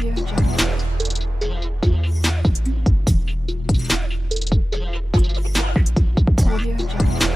Audio Jungle. Audio Jungle.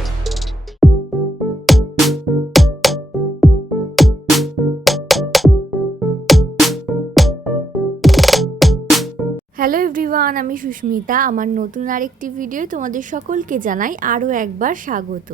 Hello everyone, আমি সুস্মিতা। আমার নতুন আরেকটি ভিডিও তোমাদের সকলকে জানাই আরও একবার স্বাগত।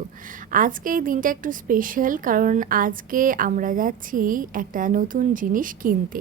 আজকে এই দিনটা একটু স্পেশাল, কারণ আজকে আমরা যাচ্ছি একটা নতুন জিনিস কিনতে।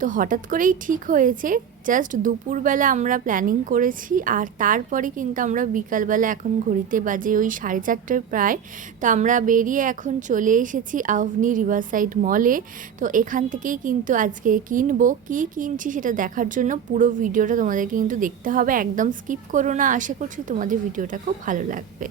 তো হঠাৎ করেই ঠিক হয়েছে, জাস্ট দুপুরবেলা আমরা প্ল্যানিং করেছি, আর তারপরে কিন্তু আমরা বিকালবেলা, এখন ঘড়িতে বাজে ওই 4:30 প্রায়, তো আমরা বেরিয়ে এখন চলে এসেছি আভনি রিভারসাইড মলে। তো এখান থেকেই কিন্তু আজকে কিনবো। কী কিনছি সেটা দেখার জন্য পুরো ভিডিওটা তোমাদেরকে কিন্তু দেখতে হবে, একদম স্কিপ করো না। আশা করছি তোমাদের ভিডিওটা খুব ভালো লাগবে।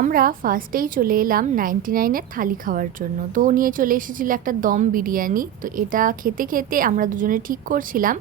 আমরা ফার্স্টেই চলে এলাম 99-এর থালি খাওয়ার জন্য। তো ও নিয়ে চলে এসেছিলো একটা দম বিরিয়ানি। তো এটা খেতে খেতে আমরা দুজনে ঠিক করছিলাম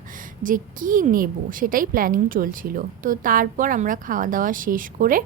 যে কি নেব, সেটাই প্ল্যানিং চলছিল। তো তারপর আমরা খাওয়া দাওয়া শেষ করে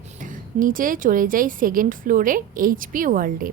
নিচে চলে যাই সেকেন্ড ফ্লোরে এইচপি ওয়ার্ল্ডে।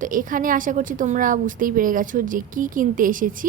তো এখানে আশা করছি তোমরা বুঝতেই পেরে গেছো যে কি কিনতে এসেছি।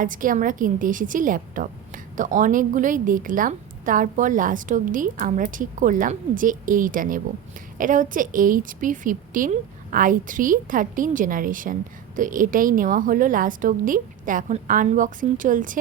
আজকে আমরা কিনতে এসেছি ল্যাপটপ। তো অনেকগুলোই দেখলাম, তারপর লাস্ট অবধি আমরা ঠিক করলাম যে এইটা নেব। এটা হচ্ছে HP 15i3 13 জেনারেশন। তো এটাই নেওয়া হলো লাস্ট অবধি। তো এখন আনবক্সিং চলছে।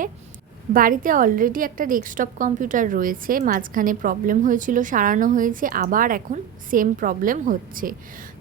বাড়িতে অলরেডি একটা ডেস্কটপ কম্পিউটার রয়েছে, মাঝখানে প্রবলেম হয়েছিল, সারানো হয়েছে, আবার এখন সেম প্রবলেম হচ্ছে।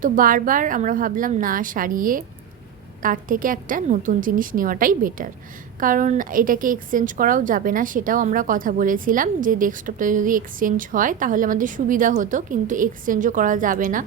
তো বারবার আমরা ভাবলাম না সারিয়ে তার থেকে একটা নতুন জিনিস নেওয়াটাই বেটার, কারণ এটাকে এক্সচেঞ্জ করাও যাবে না। সেটাও আমরা কথা বলেছিলাম যে ডেস্কটপটা যদি এক্সচেঞ্জ হয় তাহলে আমাদের সুবিধা হতো, কিন্তু এক্সচেঞ্জও করা যাবে না।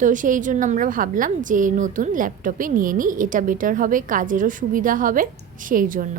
তো সেই জন্য আমরা ভাবলাম যে নতুন ল্যাপটপে নিয়ে নিই, এটা বেটার হবে, কাজেরও সুবিধা হবে সেই জন্য।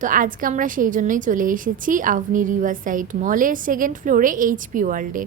তো আজকে আমরা সেই জন্যই চলে এসেছি আভনি রিভারসাইড মলের সেকেন্ড ফ্লোরে এইচপি ওয়ার্ল্ডে।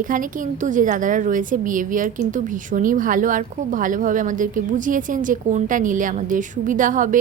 এখানে কিন্তু যে দাদারা রয়েছে বিহেভিয়ার কিন্তু ভীষণই ভালো, আর খুব ভালোভাবে আমাদেরকে বুঝিয়েছেন যে কোনটা নিলে আমাদের সুবিধা হবে।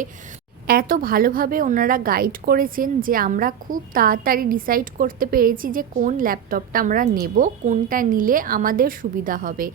এত ভালোভাবে ওনারা গাইড করেছেন যে আমরা খুব তাড়াতাড়ি ডিসাইড করতে পেরেছি যে কোন ল্যাপটপটা আমরা নেব, কোনটা নিলে আমাদের সুবিধা হবে।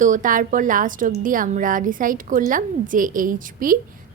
তো তারপর লাস্ট অবধি আমরা ডিসাইড করলাম যে HP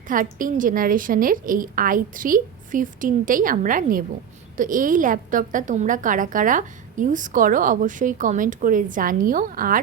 13 জেনারেশনের এই i3 15টাই আমরা নেব। তো এই ল্যাপটপটা তোমরা কারা কারা ইউজ করো অবশ্যই কমেন্ট করে জানিও, আর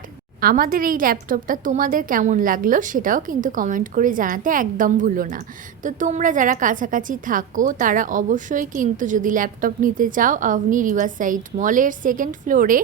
আমাদের এই ল্যাপটপটা তোমাদের কেমন লাগলো সেটাও কিন্তু কমেন্ট করে জানাতে একদম ভুলো না। তো তোমরা যারা কাছাকাছি থাকো তারা অবশ্যই কিন্তু যদি ল্যাপটপ নিতে চাও আভনি রিভারসাইড মলের সেকেন্ড ফ্লোরে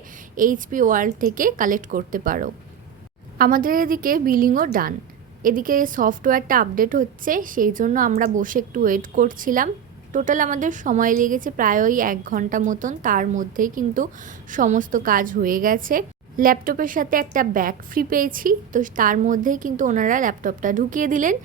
HP ওয়ার্ল্ড থেকে কালেক্ট করতে পারো। আমাদের এদিকে বিলিংও ডান, এদিকে সফটওয়্যারটা আপডেট হচ্ছে, সেই জন্য আমরা বসে একটু ওয়েট করছিলাম। টোটাল আমাদের সময় লেগেছে প্রায় ওই 1 ঘন্টা মতন, তার মধ্যেই কিন্তু সমস্ত কাজ হয়ে গেছে। ল্যাপটপের সাথে একটা ব্যাগ ফ্রি পেয়েছি, তো তার মধ্যেই কিন্তু ওনারা ল্যাপটপটা ঢুকিয়ে দিলেন,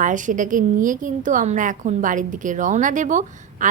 আর সেটাকে নিয়ে কিন্তু আমরা এখন বাড়ির দিকে রওনা দেব।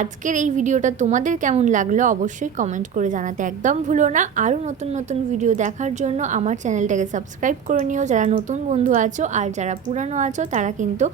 আজকের এই ভিডিওটা তোমাদের কেমন লাগলো অবশ্যই কমেন্ট করে জানাতে একদম ভুলো না। আরও নতুন নতুন ভিডিও দেখার জন্য আমার চ্যানেলটাকে সাবস্ক্রাইব করে নিও যারা নতুন বন্ধু আছো, আর যারা পুরানো আছো তারা কিন্তু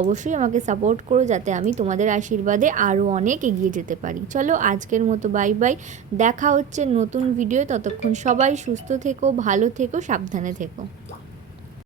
অবশ্যই আমাকে সাপোর্ট করো, যাতে আমি তোমাদের আশীর্বাদে আরও অনেক এগিয়ে যেতে পারি। চলো আজকের মতো বাই বাই, দেখা হচ্ছে নতুন ভিডিও। ততক্ষণ সবাই সুস্থ থেকো, ভালো থেকো, সাবধানে থেকো।